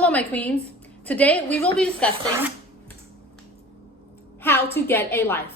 Hello, my queens. Today we will be discussing how to get a life.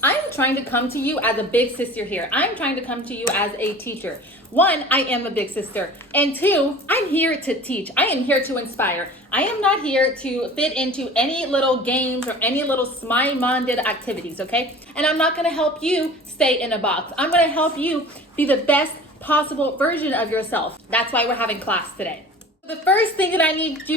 I'm trying to come to you as a big sister here. I'm trying to come to you as a teacher. One, I am a big sister. And two, I'm here to teach. I am here to inspire. I am not here to fit into any little games or any little small-minded activities, okay? And I'm not gonna help you stay in a box. I'm gonna help you be the best possible version of yourself. That's why we're having class today. The first thing that I need you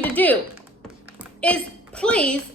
to do is please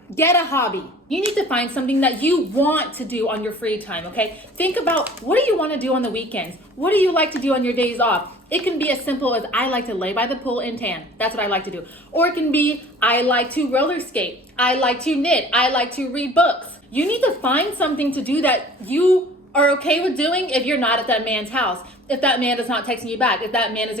get a hobby. You need to find something that you want to do on your free time, okay? Think about, what do you want to do on the weekends? What do you like to do on your days off? It can be as simple as, I like to lay by the pool and tan. That's what I like to do. Or it can be, I like to roller skate. I like to knit. I like to read books. You need to find something to do that you are okay with doing if you're not at that man's house, if that man is not texting you back, if that man is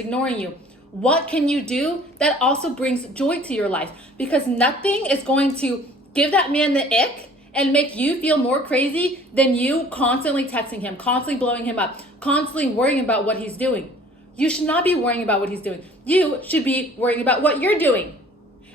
ignoring you. What can you do that also brings joy to your life? Because nothing is going to give that man the ick and make you feel more crazy than you constantly texting him, constantly blowing him up, constantly worrying about what he's doing. You should not be worrying about what he's doing. You should be worrying about what you're doing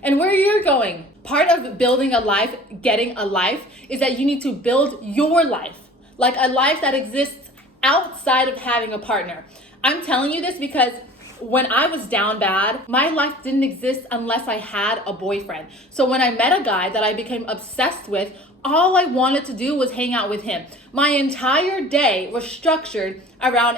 and where you're going. Part of building a life, getting a life, is that you need to build your life, like a life that exists outside of having a partner. I'm telling you this because when I was down bad, my life didn't exist unless I had a boyfriend. So when I met a guy that I became obsessed with, all I wanted to do was hang out with him. My entire day was structured around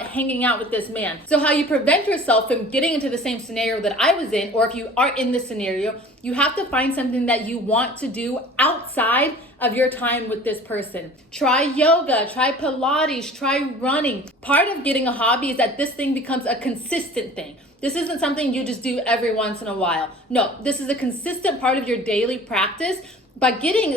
hanging out with this man. So how you prevent yourself from getting into the same scenario that I was in, or if you are in this scenario, you have to find something that you want to do outside of your time with this person. Try yoga, try Pilates, try running. Part of getting a hobby is that this thing becomes a consistent thing. This isn't something you just do every once in a while. No, this is a consistent part of your daily practice. By getting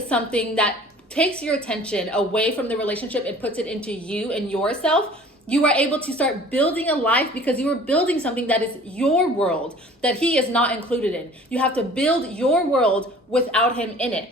something that takes your attention away from the relationship and puts it into you and yourself, you are able to start building a life because you are building something that is your world that he is not included in. You have to build your world without him in it.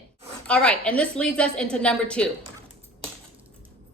All right, and this leads us into number 2.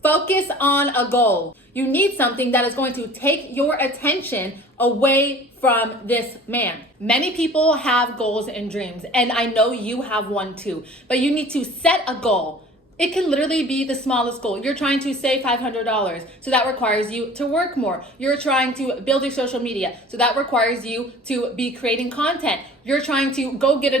Focus on a goal. You need something that is going to take your attention away from this man. Many people have goals and dreams, and I know you have one too, but you need to set a goal. It can literally be the smallest goal. You're trying to save $500, so that requires you to work more. You're trying to build your social media, so that requires you to be creating content. You're trying to go get a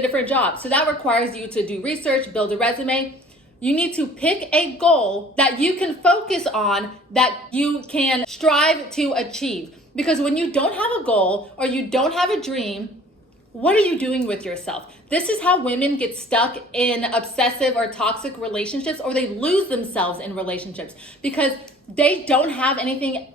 different job, so that requires you to do research, build a resume. You need to pick a goal that you can focus on, that you can strive to achieve. Because when you don't have a goal or you don't have a dream, what are you doing with yourself? This is how women get stuck in obsessive or toxic relationships, or they lose themselves in relationships because they don't have anything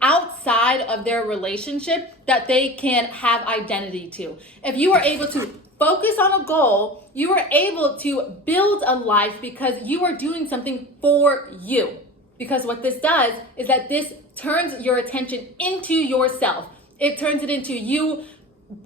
outside of their relationship that they can have identity to. If you are able to focus on a goal, you are able to build a life because you are doing something for you. Because what this does is that this turns your attention into yourself. It turns it into you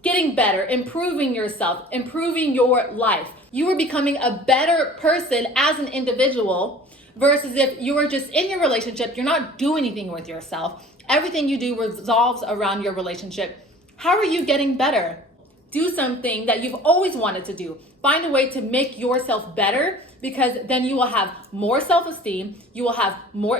getting better, improving yourself, improving your life. You are becoming a better person as an individual versus if you are just in your relationship, you're not doing anything with yourself. Everything you do revolves around your relationship. How are you getting better? Do something that you've always wanted to do. Find a way to make yourself better, because then you will have more self-esteem, you will have more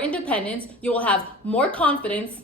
independence, you will have more confidence,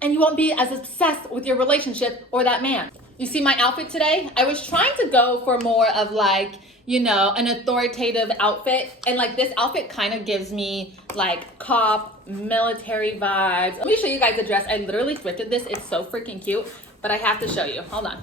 and you won't be as obsessed with your relationship or that man. You see my outfit today? I was trying to go for more of like, you know, an authoritative outfit. And like this outfit kind of gives me like cop, military vibes. Let me show you guys the dress. I literally thrifted this. It's so freaking cute, but I have to show you. Hold on.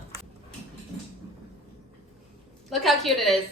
Look how cute it is.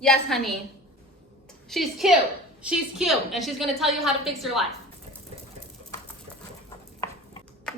Yes, honey. She's cute. She's cute. And she's gonna tell you how to fix your life.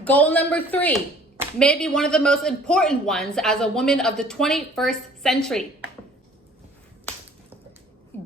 Goal number 3, maybe one of the most important ones as a woman of the 21st century.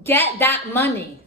Get that money.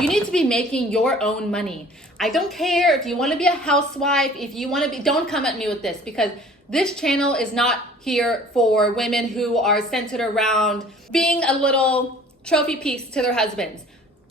You need to be making your own money. I don't care if you want to be a housewife, if you want to be, don't come at me with this, because this channel is not here for women who are centered around being a little trophy piece to their husbands.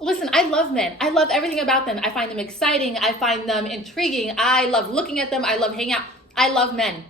Listen, I love men. I love everything about them. I find them exciting. I find them intriguing. I love looking at them. I love hanging out. I love men.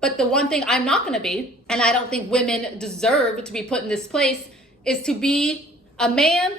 But the one thing I'm not going to be, and I don't think women deserve to be put in this place, is to be a man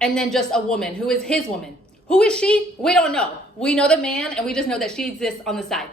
and then just a woman who is his woman. Who is she? We don't know. We know the man, and we just know that she exists on the side.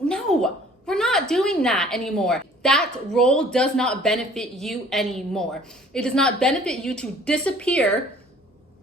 No, we're not doing that anymore. That role does not benefit you anymore. It does not benefit you to disappear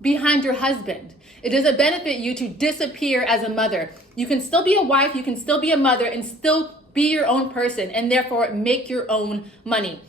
behind your husband. It doesn't benefit you to disappear as a mother. You can still be a wife, you can still be a mother, and still be your own person, and therefore make your own money.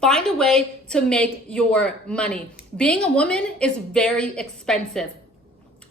Find a way to make your money. Being a woman is very expensive,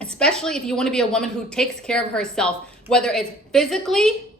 especially if you want to be a woman who takes care of herself, whether it's physically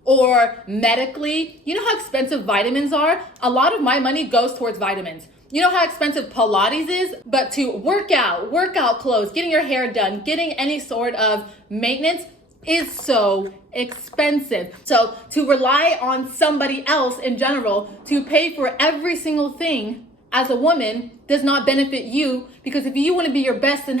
or medically. You know how expensive vitamins are? A lot of my money goes towards vitamins. You know how expensive Pilates is? But to workout clothes, getting your hair done, getting any sort of maintenance is so expensive. So to rely on somebody else in general to pay for every single thing as a woman does not benefit you, because if you want to be your best and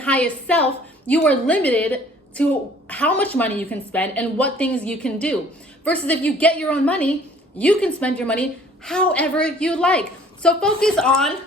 highest self, you are limited to how much money you can spend and what things you can do. Versus if you get your own money, you can spend your money however you like. So focus on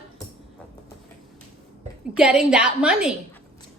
getting that money,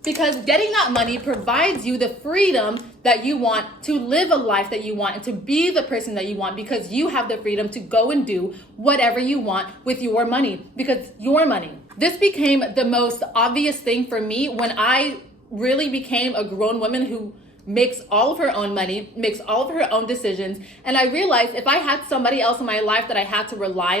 because getting that money provides you the freedom that you want to live a life that you want and to be the person that you want, because you have the freedom to go and do whatever you want with your money, because your money. This became the most obvious thing for me when I really became a grown woman who makes all of her own money, makes all of her own decisions. And I realized if I had somebody else in my life that I had to rely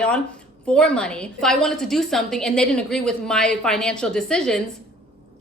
on for money, if I wanted to do something and they didn't agree with my financial decisions,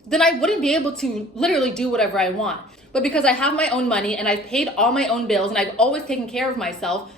then I wouldn't be able to literally do whatever I want. But because I have my own money and I've paid all my own bills and I've always taken care of myself,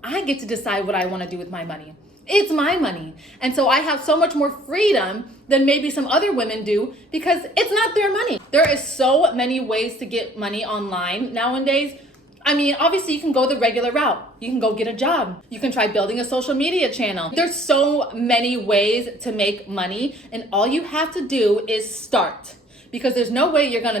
I get to decide what I want to do with my money. It's my money. And so I have so much more freedom than maybe some other women do, because it's not their money. There is so many ways to get money online nowadays. I mean, obviously you can go the regular route. You can go get a job. You can try building a social media channel. There's so many ways to make money, and all you have to do is start, because there's no way you're gonna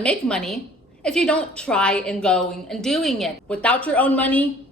make money if you don't try and going and doing it. Without your own money,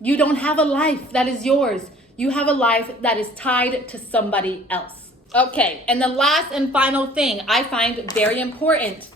you don't have a life that is yours. You have a life that is tied to somebody else. Okay, and the last and final thing I find very important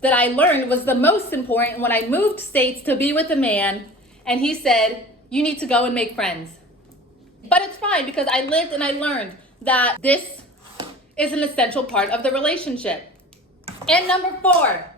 that I learned was the most important when I moved states to be with a man, and he said, you need to go and make friends. But it's fine, because I lived and I learned that this is an essential part of the relationship. And number 4,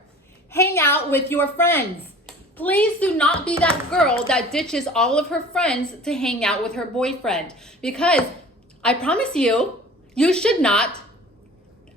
hang out with your friends. Please do not be that girl that ditches all of her friends to hang out with her boyfriend, because I promise you, you should not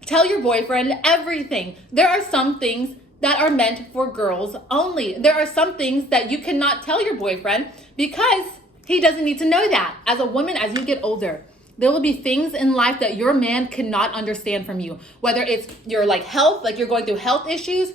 tell your boyfriend everything. There are some things that are meant for girls only. There are some things that you cannot tell your boyfriend because he doesn't need to know that. As a woman, as you get older, there will be things in life that your man cannot understand from you. Whether it's your health, like you're going through health issues,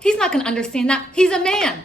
he's not going to understand that. He's a man.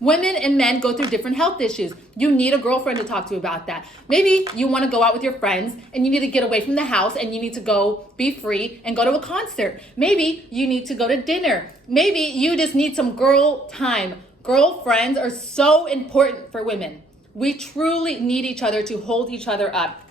Women and men go through different health issues. You need a girlfriend to talk to about that. Maybe you want to go out with your friends and you need to get away from the house and you need to go be free and go to a concert. Maybe you need to go to dinner. Maybe you just need some girl time. Girlfriends are so important for women. We truly need each other to hold each other up.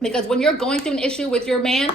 Because when you're going through an issue with your man,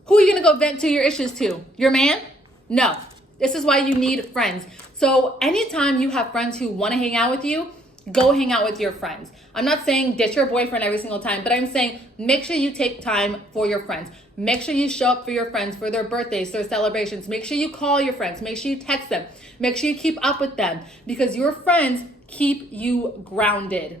who are you going to go vent to your issues to? Your man? No. This is why you need friends. So anytime you have friends who want to hang out with you, go hang out with your friends. I'm not saying ditch your boyfriend every single time, but I'm saying make sure you take time for your friends. Make sure you show up for your friends for their birthdays, their celebrations. Make sure you call your friends. Make sure you text them. Make sure you keep up with them, because your friends keep you grounded.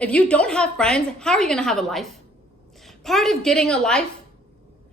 If you don't have friends, how are you going to have a life? Part of getting a life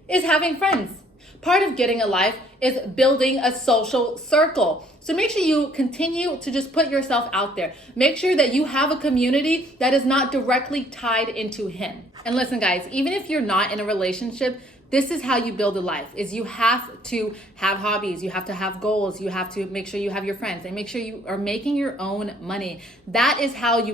is having friends. Part of getting a life is building a social circle. So make sure you continue to just put yourself out there. Make sure that you have a community that is not directly tied into him. And listen, guys, even if you're not in a relationship, this is how you build a life, is you have to have hobbies, you have to have goals, you have to make sure you have your friends, and make sure you are making your own money. That is how you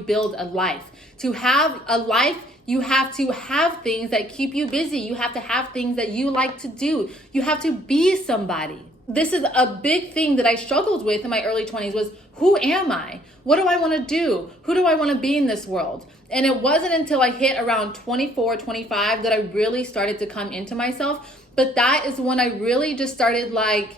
build a life. To have a life, You have to have things that keep you busy. You have to have things that you like to do. You have to be somebody. This is a big thing that I struggled with in my early 20s was, who am I? What do I want to do? Who do I want to be in this world? And it wasn't until I hit around 24, 25 that I really started to come into myself. But that is when I really just started like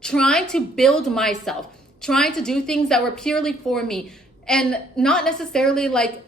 trying to build myself, trying to do things that were purely for me and not necessarily like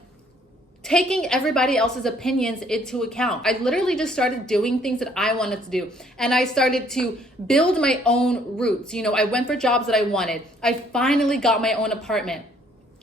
taking everybody else's opinions into account. I literally just started doing things that I wanted to do. And I started to build my own roots. You know, I went for jobs that I wanted. I finally got my own apartment.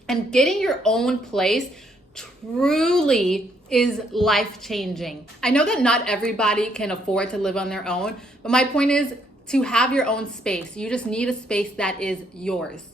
And getting your own place truly is life-changing. I know that not everybody can afford to live on their own, but my point is to have your own space. You just need a space that is yours.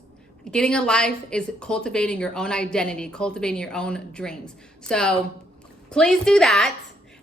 Getting a life is cultivating your own identity, cultivating your own dreams. So please do that.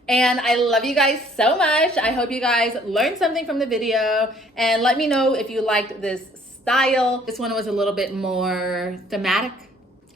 And I love you guys so much. I hope you guys learned something from the video, and let me know if you liked this style. This one was a little bit more thematic.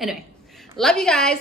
Anyway, love you guys.